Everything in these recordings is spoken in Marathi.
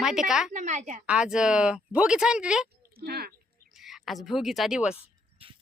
माहिती का आज भोगीच आहे ना रे. आज भोगीचा दिवस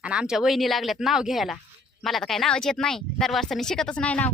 आणि आमच्या वहिनी लागल्यात नाव घ्यायला. मला तर काही नावच येत नाही, दरवर्षी मी शिकतच नाही नाव.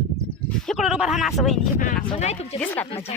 इकडून उभं राहणं असं वहिनी, इकडून असं दिसतात म्हणजे.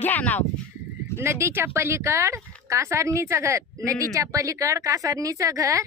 घ्या नाव. नदीच्या पलीकड कासारणीचं घर, नदीच्या पलीकड कासारणीचं घर.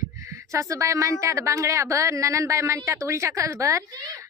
सासूबाई म्हणतात बांगड्या भर, ननंदबाई म्हणतात उलच्या खस भर,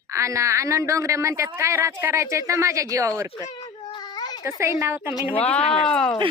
आणि आनंद डोंगरे म्हणतात काय राज करायचंय तर माझ्या जीवावर कर. कसंही नाव कमेंट मध्ये सांगा.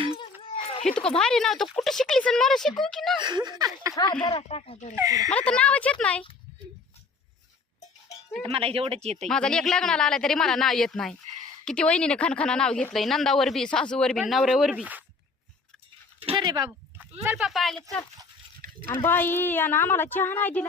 हे तुका भारी नाव, तर कुठं शिकलीस आणि मला शिकू की ना. मला तर नावच येत नाही. मला एवढंच येत. माझा लेक लग्नाला आला तरी मला नाव येत नाही. किती वहिनीने खनखना नाव घेतलंय, नंदावर बी, सासूवर बी, नवऱ्यावर बी. चल रे बाबू, चल पप्पा आले चल. आणि बाई आणि आम्हाला चहा नाही दिला.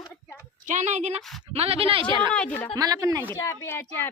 चहा नाही दिला, मला बी नाही चहा नाही दिला, दिला. मला पण नाही दिला.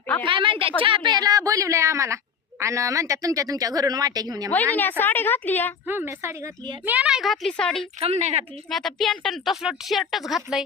काय म्हणतात चहा प्यायला बोलवलंय आम्हाला आणि म्हणतात तुमच्या घरून वाटे घेऊन या. वहिनीने साडी घातली या. हा मी साडी घातली आहे. मी नाही घातली साडी. कम नाही घातली. मी आता पॅन्ट आणि तसलं शर्टच घातलंय.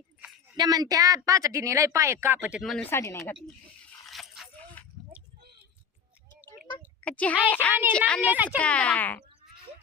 त्या म्हणत्यात पाचटीने लय पाय कापत आहेत म्हणून साडी नाही घातली. कच्ची हाय आणि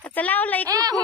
कसं लावलंय कुकू.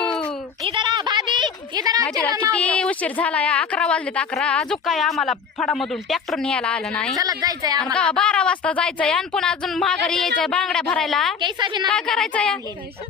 इधर आ भाभी, इधर आ. माझ्या किती उशीर झालाय, 11 वाजलेत 11. अजून काय आम्हाला फडामधून ट्रॅक्टर न्यायला आलं नाही. चलत जायचंय आणि आम्हाला. का 12 वाजता जायचंय आणि पुन्हा अजून माघारी यायचंय बांगड्या भरायला. कैसा भी काय करायचं या?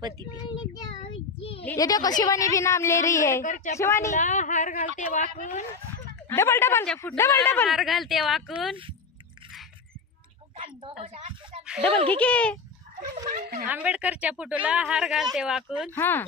पती ये देखो शिवानी भी नाम ले रही है. शिवानी हार घालते वाकून, डबल डबल डबल डबल हार घालते वाकून. डबल घे की. आंबेडकरच्या फोटोला हार घालते वाकून. हा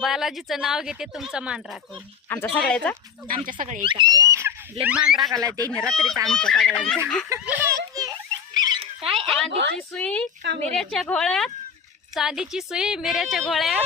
बालाजीचं नाव घेते तुमचा मान राखून. आमचा सगळ्याचा. आमच्या सगळ्याचा बाया लय मान राखायला ते रात्रीचा आमच्या सगळ्यांचा. चांदीची सुई मिऱ्याच्या घोळ्यात, चांदीची सुई मिऱ्याच्या घोळ्यात,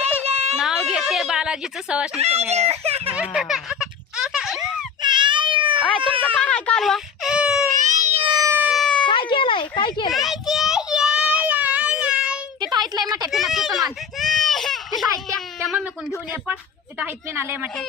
नाव घेते बालाजीचं सवासणीच्या मेळ्यात. तुमचं काय आहे कालवा? काय केलंय, काय केलंय? तिथं आहेत लय मोठ्या पिना, तिथून आण. तिथं आहेत त्या मम्मी कोण घेऊन ये पण. तिथं आहेत पिना लय मोठ्या.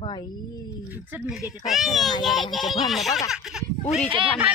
बाई चटणी देते काय खरं नाही यांचे भांडणं बघा. पुरीचे भांडणं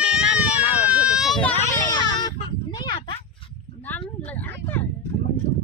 नहीं आता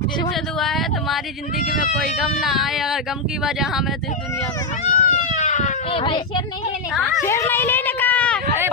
दिल से दुआ है तुम्हारी जिंदगी में कोई गम ना आए, अगर गम की वजह हमें तो इस दुनिया में हम ना भाई शेर नहीं लेने का, शेर नहीं लेने का,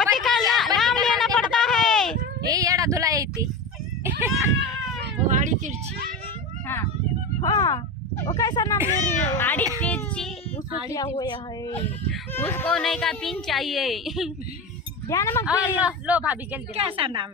पति का नाम लेना पड़ता है. ये येड़ा धुला येते. वो आड़ी तिरछी. हाँ हाँ वो कैसा नाम ले रही है? आड़ी तिरछी. उसको क्या हुआ है? उसको नहीं का पिन चाहिए. ध्यान मत लो भाभी जल्दी. कैसा नाम